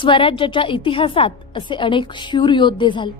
स्वराज्याच्या इतिहासात असे अनेक शूर योद्धे झाले,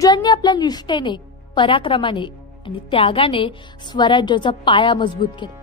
ज्यांनी आपल्या निष्ठेने, पराक्रमाने आणि त्यागाने स्वराज्याचा पाया मजबूत केला.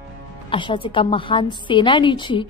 अशाच एका महान सेनानीची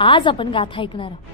आज आपण गाथा ऐकणार आहोत.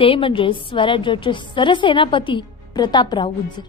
ते म्हणजे स्वराज्याचे सरसेनापती प्रतापराव गुज्जर.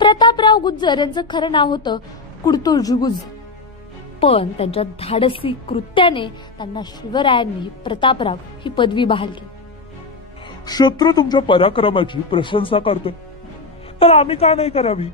प्रतापराव गुज्जर यांचं खरं नाव होतं कुडतोजी गुज्जर, पण त्यांच्या धाडसी कृत्याने त्यांना शिवरायांनी प्रतापराव ही पदवी बहाल केली. शत्रू तुमच्या पराक्रमाची प्रशंसा करतोय, तर आम्ही का नाही करावी?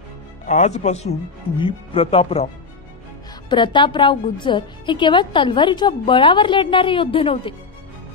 आजपासून तुम्ही प्रतापराव. प्रतापराव गुज्जर हे केवळ तलवारीच्या बळावर लढणारे योद्धे नव्हते,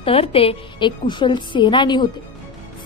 तर ते एक कुशल सेनानी होते.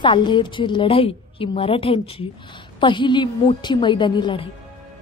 साल्हेरची लढाई ही मराठ्यांची पहिली मोठी मैदानी लढाई,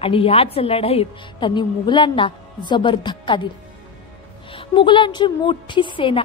आणि याच लढाईत त्यांनी मुघलांना जबर धक्का दिला. मुघलांची मोठी सेना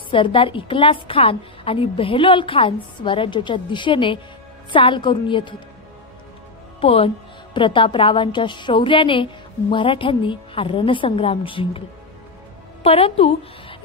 सरदार इखलास खान आणि बेहलोल खान स्वराज्याच्या दिशेने चाल करून येत होते, पण प्रतापरावांच्या शौर्याने मराठ्यांनी हा रणसंग्राम जिंकला. परंतु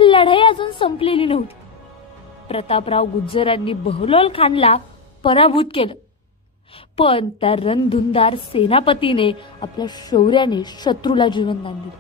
लढाई अजून संपलेली नव्हती. प्रतापराव गुज्जरांनी बेहलोल खानला पराभूत केलं, पण त्या रणधुंदार सेनापतीने आपल्या शौर्याने शत्रूला जीवनदान दिलं,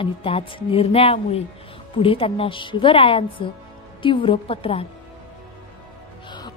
आणि त्याच निर्णयामुळे पुढे त्यांना शिवरायांचं तीव्र पत्र आलं.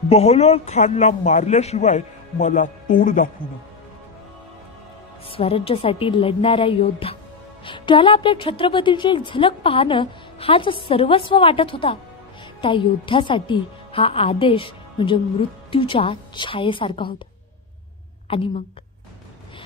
बेहलोल खानला मारल्याशिवाय मला तोंड दाखवू नका. स्वराज्यासाठी लढणारा योद्धा, ज्याला आपल्या छत्रपतींची एक झलक पाहणं हाच सर्वस्व वाटत होता, त्या योद्ध्यासाठी हा आदेश म्हणजे मृत्यूच्या छायेसारखा होता.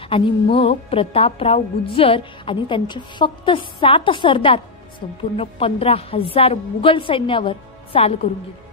आणि मग प्रतापराव गुज्जर आणि त्यांचे फक्त 7 सरदार संपूर्ण 15,000 मुघल सैन्यावर चाल करून गेले.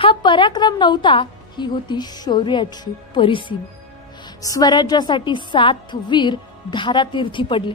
हा पराक्रम नव्हता, ही होती शौर्याची परिसीमा. स्वराज्यासाठी 7 वीर धारातीर्थी पडले,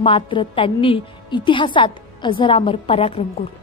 मात्र त्यांनी इतिहासात अजरामर पराक्रम केला.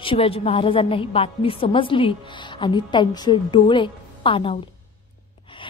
शिवाजी महाराजांना ही बातमी समजली आणि त्यांचे डोळे पाणावले.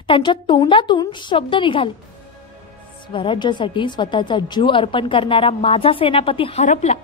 त्यांच्या तोंडातून शब्द निघाले, स्वराज्यासाठी स्वतःचा जीव अर्पण करणारा माझा सेनापती हरपला,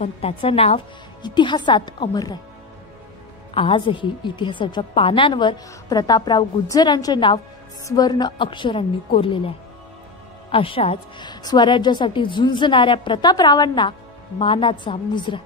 पण त्याचं नाव इतिहासात अमर राहील. आजही इतिहासाच्या पानांवर प्रतापराव गुज्जरांचे नाव स्वर्ण अक्षरांनी कोरलेले आहे. अशाच स्वराज्यासाठी झुंजणाऱ्या प्रतापरावांना मानाचा मुजरा.